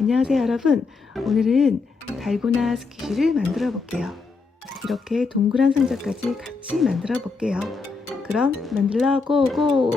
안녕하세요 여러분. 오늘은 달고나 스키시를 만들어 볼게요. 이렇게 동그란 상자까지 같이 만들어 볼게요. 그럼 만들러 고고!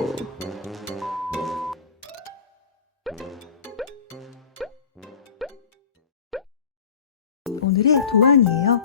오늘의 도안이에요.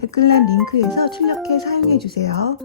댓글란 링크에서 출력해 사용해 주세요.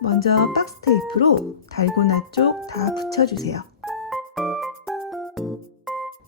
먼저 박스 테이프로 달고나 쪽 다 붙여주세요.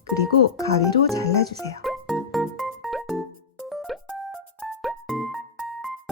그리고 가위로 잘라주세요.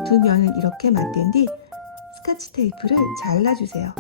두 면을 이렇게 맞댄 뒤 스카치 테이프를 잘라주세요.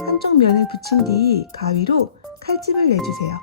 한쪽 면을 붙인 뒤 가위로 칼집을 내주세요.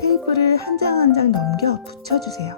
테이프를 한 장 한 장 넘겨 붙여주세요.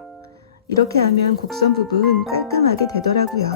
이렇게 하면 곡선 부분 깔끔하게 되더라고요.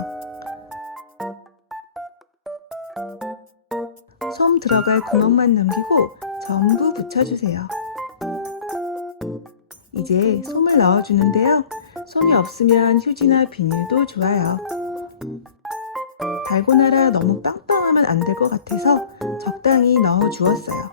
솜 들어갈 구멍만 남기고 전부 붙여주세요. 이제 솜을 넣어주는데요. 솜이 없으면 휴지나 비닐도 좋아요. 달고나라 너무 빵빵하면 안 될 것 같아서 적당히 넣어주었어요.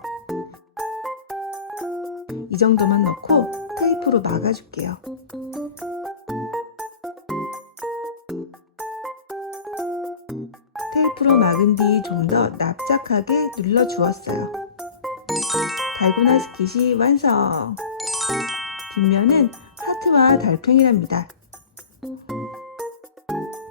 이 정도만 넣고 테이프로 막아줄게요. 테이프로 막은 뒤 좀 더 납작하게 눌러주었어요. 달고나 스킷이 완성! 뒷면은 하트와 달팽이랍니다.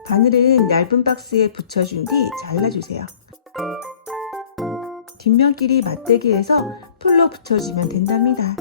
바늘은 얇은 박스에 붙여준 뒤 잘라주세요. 뒷면끼리 맞대기 해서 풀로 붙여주면 된답니다.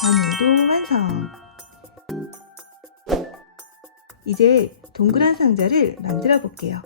바늘도 완성! 이제 동그란 상자를 만들어 볼게요.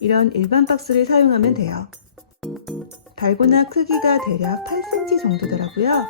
이런 일반 박스를 사용하면 돼요. 달고나 크기가 대략 8cm 정도더라고요.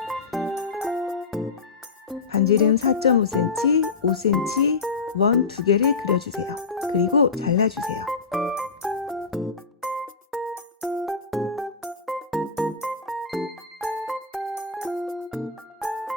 반지름 4.5cm, 5cm 원 2개를 그려주세요. 그리고 잘라주세요.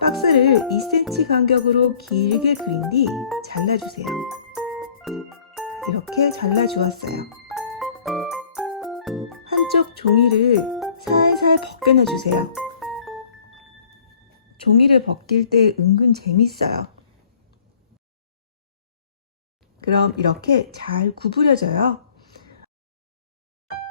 박스를 2cm 간격으로 길게 그린 뒤 잘라주세요. 이렇게 잘라주었어요. 한쪽 종이를 살살 벗겨내주세요. 종이를 벗길 때 은근 재밌어요. 그럼 이렇게 잘 구부려져요.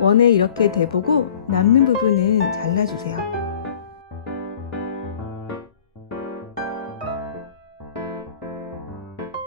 원에 이렇게 대보고 남는 부분은 잘라주세요.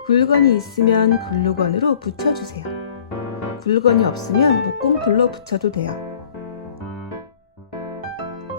글루건이 있으면 글루건으로 붙여주세요. 글루건이 없으면 목공불로 붙여도 돼요.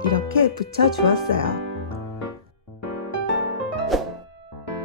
이렇게 붙여주었어요.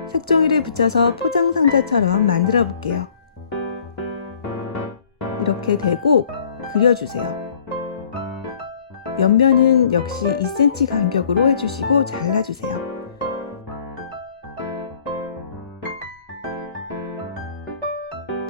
색종이를 붙여서 포장상자처럼 만들어 볼게요. 이렇게 대고 그려주세요. 옆면은 역시 2cm 간격으로 해주시고 잘라주세요.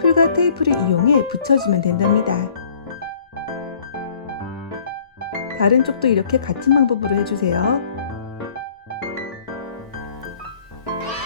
풀과 테이프를 이용해 붙여주면 된답니다. 다른 쪽도 이렇게 같은 방법으로 해주세요.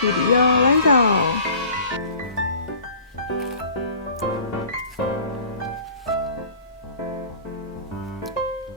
드디어 완성!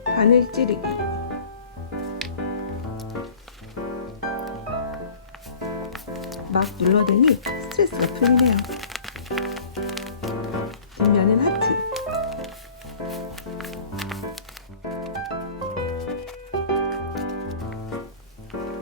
바늘 찌르기. 막 눌러대니 스트레스가 풀리네요. 뒷면은 하트.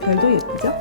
별도 예쁘죠?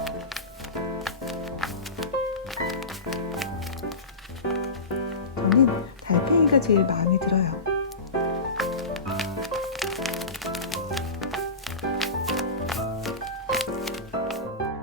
저는 달팽이가 제일 마음에 들어요.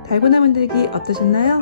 달고나 만들기 어떠셨나요?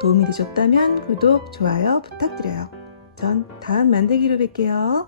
도움이 되셨다면 구독, 좋아요 부탁드려요. 전 다음 만들기로 뵐게요.